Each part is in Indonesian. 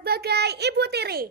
sebagai ibu tiri.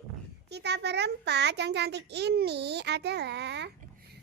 Kita berempat yang cantik ini adalah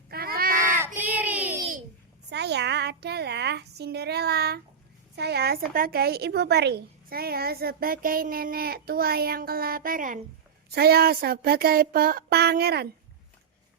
Kakak tiri. saya adalah Cinderella. Saya sebagai ibu peri. Saya sebagai nenek tua yang kelaparan. Saya sebagai pangeran.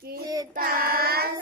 Kita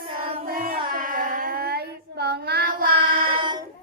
sebagai pengawal.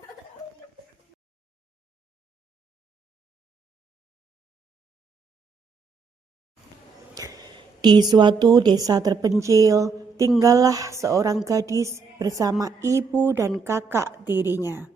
Di suatu desa terpencil, tinggallah seorang gadis bersama ibu dan kakak tirinya.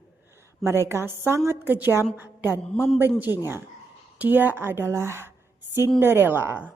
Mereka sangat kejam dan membencinya. Dia adalah Cinderella.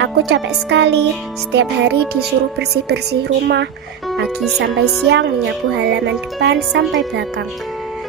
Aku capek sekali, setiap hari disuruh bersih-bersih rumah, pagi sampai siang menyapu halaman depan sampai belakang.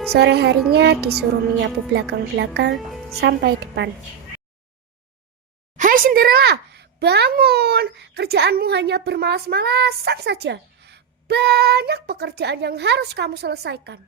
Sore harinya disuruh menyapu belakang-belakang sampai depan. Hei Cinderella, bangun. Kerjaanmu hanya bermalas-malasan saja. Banyak pekerjaan yang harus kamu selesaikan.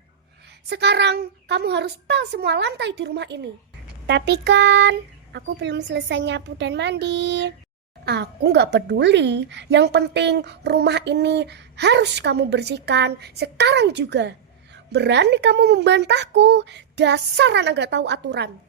Sekarang kamu harus pel semua lantai di rumah ini. Tapi kan, aku belum selesai nyapu dan mandi. Aku gak peduli, yang penting rumah ini harus kamu bersihkan sekarang juga. Berani kamu membantahku, dasar anak gak tahu aturan.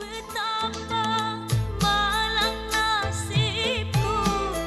Betapa malang nasibku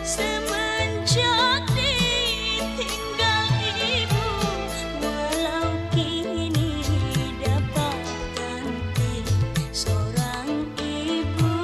semenjak ditinggal ibu, walau kini dapat ganti seorang ibu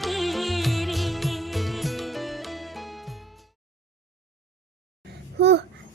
tiri.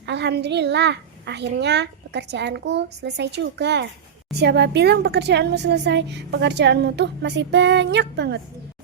Alhamdulillah, akhirnya pekerjaanku selesai juga. Siapa bilang pekerjaanmu selesai? Pekerjaanmu tuh masih banyak banget.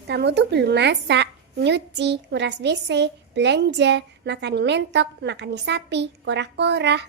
Kamu tuh belum masak, nyuci, nguras WC, belanja, makani mentok, makani sapi, korah-korah.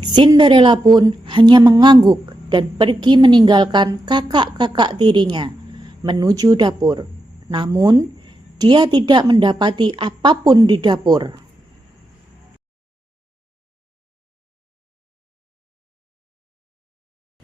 Cinderella pun hanya mengangguk dan pergi meninggalkan kakak-kakak tirinya menuju dapur. Namun, dia tidak mendapati apapun di dapur.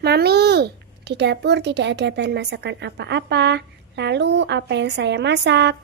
Mami, di dapur tidak ada bahan masakan apa-apa. Lalu apa yang saya masak?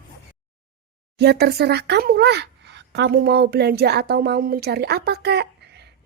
Ya terserah kamu lah. Kamu mau belanja atau mau mencari apa kek?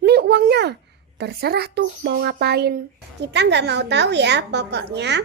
Nih uangnya. Terserah tuh mau ngapain. Kita nggak mau tahu ya, pokoknya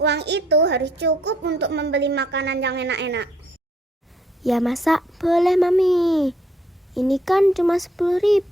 uang itu harus cukup untuk membeli makanan yang enak-enak. Ya masa boleh Mami. Ini kan cuma 10.000.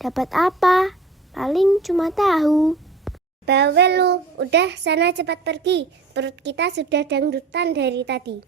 Dapat apa? Paling cuma tahu. Bawel lu, udah sana cepat pergi. Perut kita sudah dangdutan dari tadi.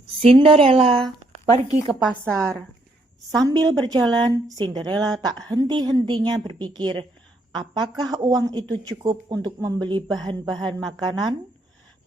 Cinderella pergi ke pasar. Sambil berjalan, Cinderella tak henti-hentinya berpikir, apakah uang itu cukup untuk membeli bahan-bahan makanan?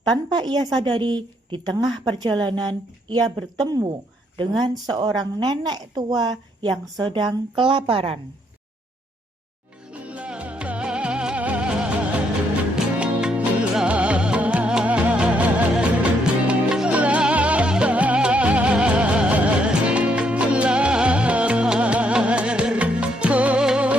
Tanpa ia sadari, di tengah perjalanan ia bertemu dengan seorang nenek tua yang sedang kelaparan.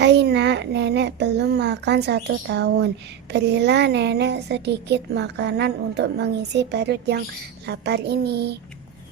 Hai nak, nenek belum makan 1 tahun. Berilah nenek sedikit makanan untuk mengisi perut yang lapar ini.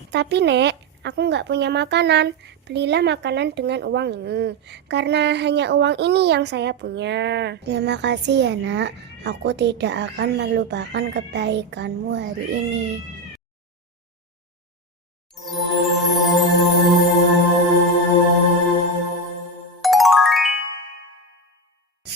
Tapi nek, aku nggak punya makanan. Belilah makanan dengan uang ini. Karena hanya uang ini yang saya punya. Terima kasih ya nak. Aku tidak akan melupakan kebaikanmu hari ini.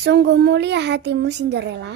Sungguh mulia hatimu Cinderella.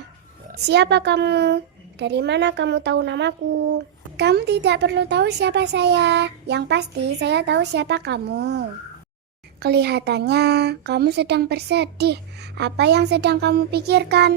Siapa kamu? Dari mana kamu tahu namaku? Kamu tidak perlu tahu siapa saya. Yang pasti saya tahu siapa kamu. Kelihatannya kamu sedang bersedih. Apa yang sedang kamu pikirkan?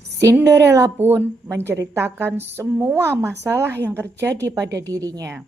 Cinderella pun menceritakan semua masalah yang terjadi pada dirinya.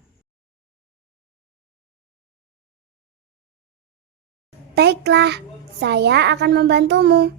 Baiklah, saya akan membantumu.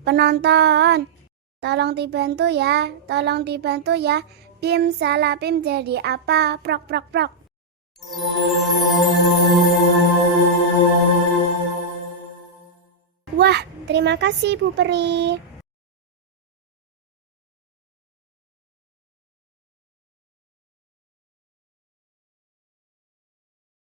Penonton, tolong dibantu ya. Bim salah bim jadi apa? Prok prok prok. Wah, terima kasih Bu Peri.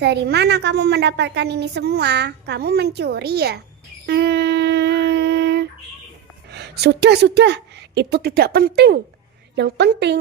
Dari mana kamu mendapatkan ini semua? Kamu mencuri ya? Sudah, itu tidak penting. Yang penting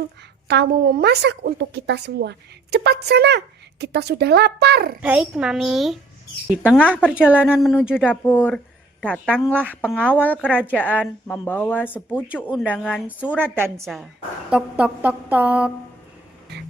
kamu memasak untuk kita semua. Cepat sana, kita sudah lapar. Baik, Mami. Di tengah perjalanan menuju dapur, datanglah pengawal kerajaan membawa sepucuk undangan surat dansa. Tok tok tok tok.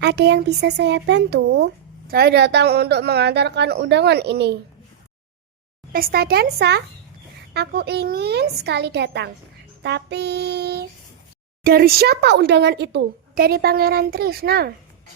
Ada yang bisa saya bantu? Saya datang untuk mengantarkan undangan ini. Pesta dansa? Aku ingin sekali datang. Tapi Dari siapa undangan itu? dari Pangeran Trisna.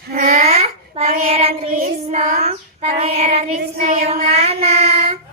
Hah? Pangeran Trisna? Pangeran Trisna yang mana?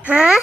Hah?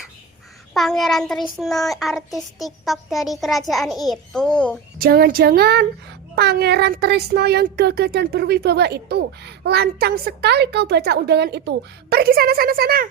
Pangeran Trisna artis TikTok dari kerajaan itu. Jangan-jangan Pangeran Trisno yang gagah dan berwibawa itu. Lancang sekali kau baca undangan itu. Pergi sana.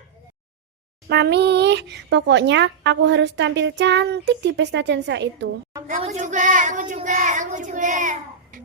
Mami, pokoknya aku harus tampil cantik di pesta dansa itu. Aku juga.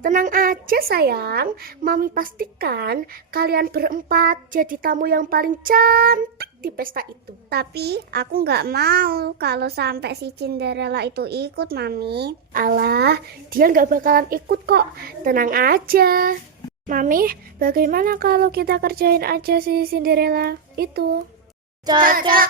Tenang aja sayang, Mami pastikan kalian berempat jadi tamu yang paling cantik di pesta itu. Tapi aku nggak mau kalau sampai si Cinderella itu ikut, Mami. Alah, dia nggak bakalan ikut kok. Tenang aja. Mami, bagaimana kalau kita kerjain aja si Cinderella itu? Cocok.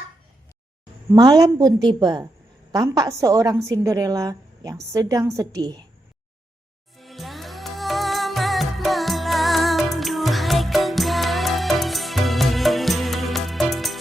Malam pun tiba, tampak seorang Cinderella yang sedang sedih. Selamat malam, duhai kekasih.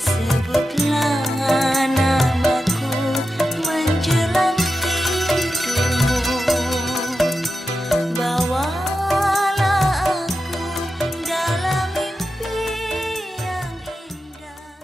Sebutlah namaku menjelang tidurmu. Bawalah aku dalam mimpi yang indah.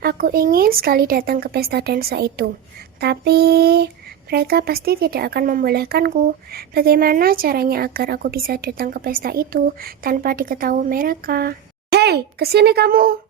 Aku ingin sekali datang ke pesta dansa itu. Tapi mereka pasti tidak akan membolehkanku. Bagaimana caranya agar aku bisa datang ke pesta itu tanpa diketahui mereka? Hei, kesini kamu.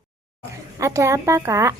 Ada apa, Kak?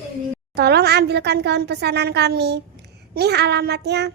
Tolong ambilkan gaun pesanan kami. Nih alamatnya.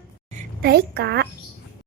Baik, Kak.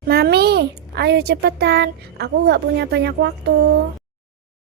Mami, ayo cepetan. Aku gak punya banyak waktu.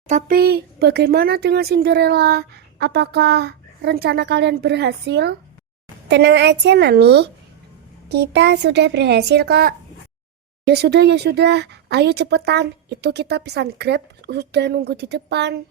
Tapi bagaimana dengan Cinderella? Apakah rencana kalian berhasil? Tenang aja, Mami. Kita sudah berhasil kok. Ya sudah. Ayo cepetan. Itu kita pesan Grab udah nunggu di depan.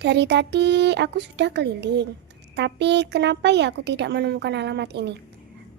Dari tadi aku sudah keliling. Tapi kenapa ya aku tidak menemukan alamat ini?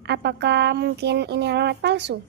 Apakah mungkin ini alamat palsu?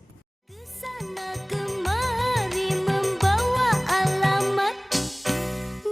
Kesana kemari membawa alamat,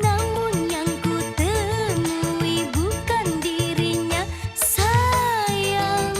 namun yang ku temui bukan dirinya. Sayang,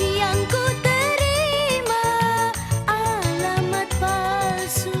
yang ku terima alamat palsu.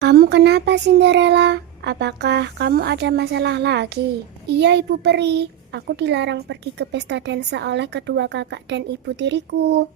Kamu kenapa, Cinderella? Apakah kamu ada masalah lagi? Iya, Ibu Peri. Aku dilarang pergi ke pesta dansa oleh kedua kakak dan ibu tiriku.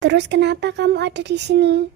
Terus kenapa kamu ada di sini?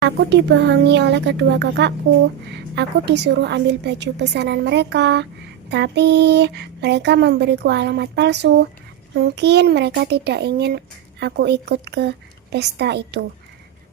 Aku dibohongi oleh kedua kakakku. Aku disuruh ambil baju pesanan mereka. Tapi mereka memberiku alamat palsu. Mungkin mereka tidak ingin aku ikut ke pesta itu.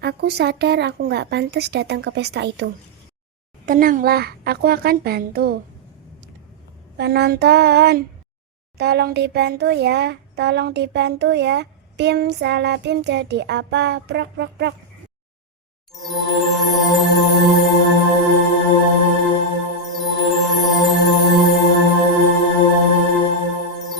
Aku sadar aku nggak pantas datang ke pesta itu. Tenanglah, aku akan bantu. Penonton, tolong dibantu ya. Bim salah bim jadi apa? Prok prok prok.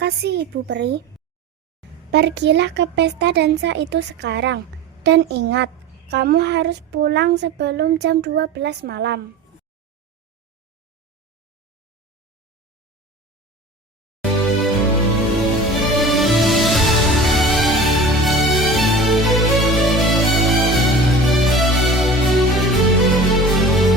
kasih, Ibu Peri. Pergilah ke pesta dansa itu sekarang. Dan ingat, kamu harus pulang sebelum jam 12 malam.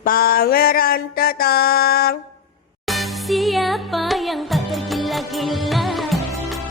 Pangeran datang. Siapa yang tak tergila-gila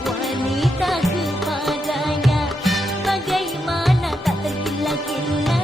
wanita kepadanya? Bagaimana tak tergila-gila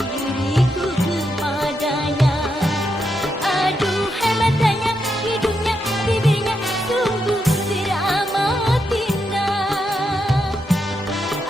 diriku kepadanya? Aduh, hematnya, hidungnya, bibirnya sungguh teramat indah.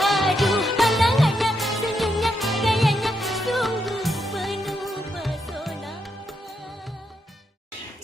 Aduh, pandangannya, senyumnya, gayanya sungguh penuh pesona.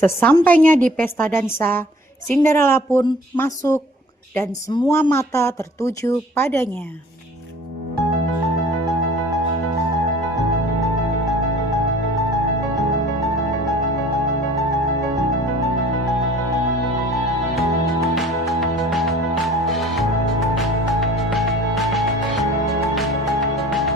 Sesampainya di pesta dansa, Cinderella pun masuk dan semua mata tertuju padanya.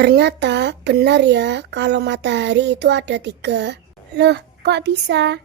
Ternyata benar ya kalau matahari itu ada 3. Loh, kok bisa?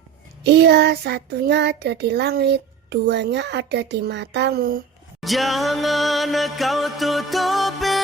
Iya, satunya ada di langit, 2-nya ada di matamu. Jangan kau tutupi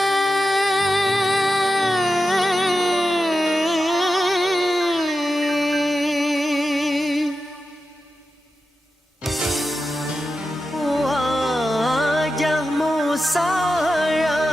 wajahmu sayang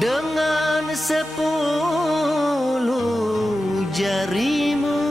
dengan 10 jarimu.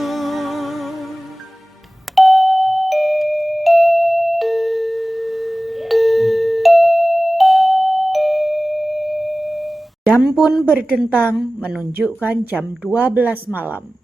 Jam pun berdentang menunjukkan jam 12 malam.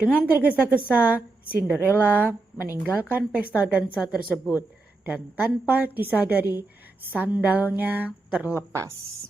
Dengan tergesa-gesa, Cinderella meninggalkan pesta dansa tersebut dan tanpa disadari sandalnya terlepas.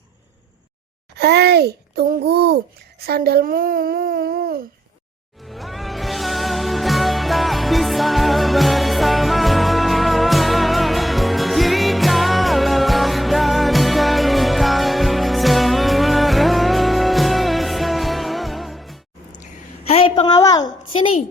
Hei, tunggu, sandalmu. Tak bisa bersama jika lelah dan gelukan semua rasa. Hai pengawal, sini.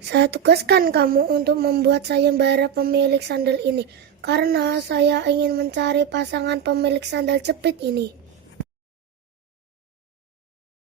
Saya tugaskan kamu untuk membuat sayembara pemilik sandal ini karena saya ingin mencari pasangan pemilik sandal jepit ini.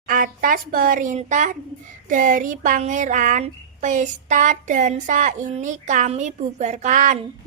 Atas perintah dari pangeran, pesta dansa ini kami bubarkan.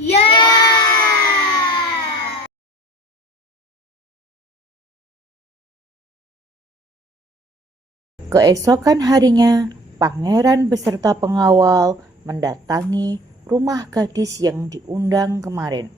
Keesokan harinya, pangeran beserta pengawal mendatangi rumah gadis yang diundang kemarin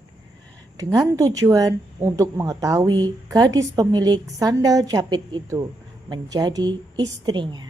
dengan tujuan untuk mengetahui gadis pemilik sandal jepit itu menjadi istrinya.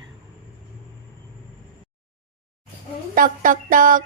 Tok tok tok.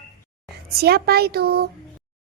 Siapa itu?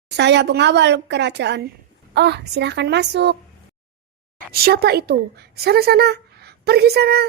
Saya pengawal kerajaan. Oh, silahkan masuk. Siapa itu? Sana-sana, pergi sana.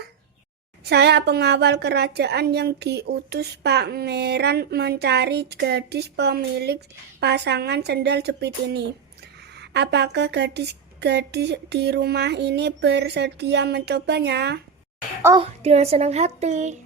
Saya pengawal kerajaan yang diutus pangeran mencari gadis pemilik pasangan sandal jepit ini. Apakah gadis-gadis di rumah ini bersedia mencobanya? Oh, dengan senang hati.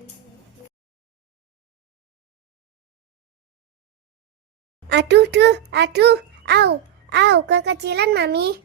Aduh, au, kekecilan mami.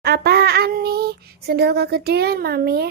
Apaan nih? Sendal kegedean, Mami.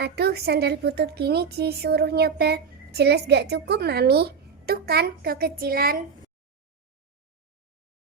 Aduh, sandal butut gini disuruh nyoba. Jelas gak cukup, Mami. Tuh kan, kekecilan.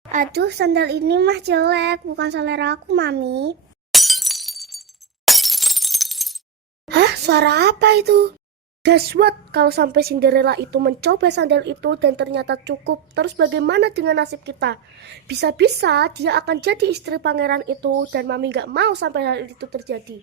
Aduh, sandal ini mah jelek, bukan selera aku, Mami. Hah, suara apa itu? Guess what? Kalau sampai Cinderella itu mencoba sandal itu dan ternyata cukup, terus bagaimana dengan nasib kita? Bisa-bisa dia akan jadi istri pangeran itu dan Mami gak mau sampai hal itu terjadi.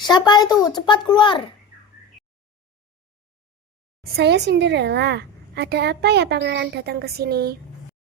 Siapa itu? Cepat keluar. Saya Cinderella. Ada apa ya pangeran datang ke sini?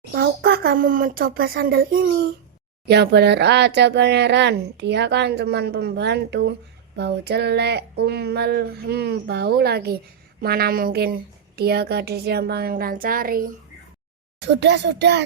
Maukah kamu mencoba sandal ini? Ya benar aja pangeran, dia kan cuman pembantu. Bau jelek, kumel, bau lagi. Mana mungkin dia gadis yang pangeran cari. Sudah,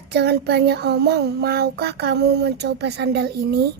jangan banyak omong. Maukah kamu mencoba sandal ini?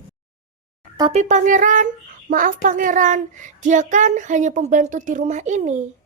Tapi pangeran, maaf pangeran, dia kan hanya pembantu di rumah ini.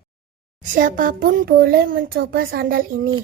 Siapapun boleh mencoba sandal ini.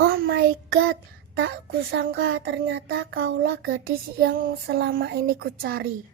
Oh my god, tak kusangka ternyata kaulah gadis yang selama ini kucari.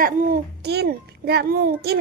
Gak mungkin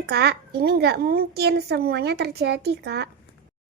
kak. Ini gak mungkin, semuanya terjadi kak.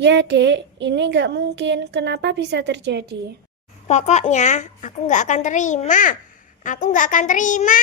Ya dek, ini nggak mungkin. Kenapa bisa terjadi? Pokoknya aku gak akan terima. Aku gak akan terima.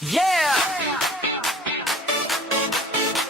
Yeah!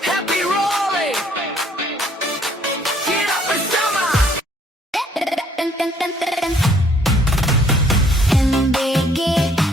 Happy rolling! Get up bersama! MBG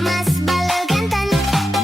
Mas Balel Ganteng.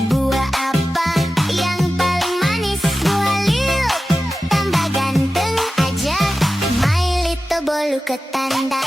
Buah apa yang paling manis? Buah Lilo, tambah ganteng aja. My little bolu ketanda.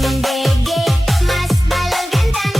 MBG Mas Balel Ganteng.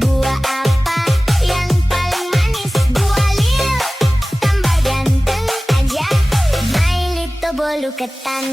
Buah apa yang paling manis? Buah Lilo, tambah ganteng aja. My little bolu ketan.